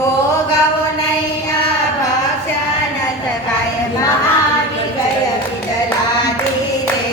ભોગવો નૈયા ભક્ષ્ય ન થકાય મહાવિજય વિદલા ધીરે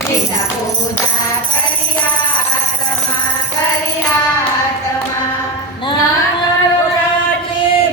દિન પૂજા કર્યા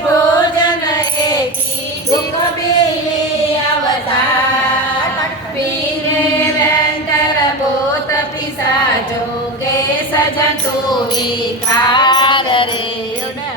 ભોજન એકી દુઃખ બિલી અવતાર પીને વેંતર ભૂત પિશાચો કે સજંતુ વિકાર રે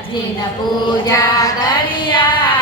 જીન પૂજા કર્યા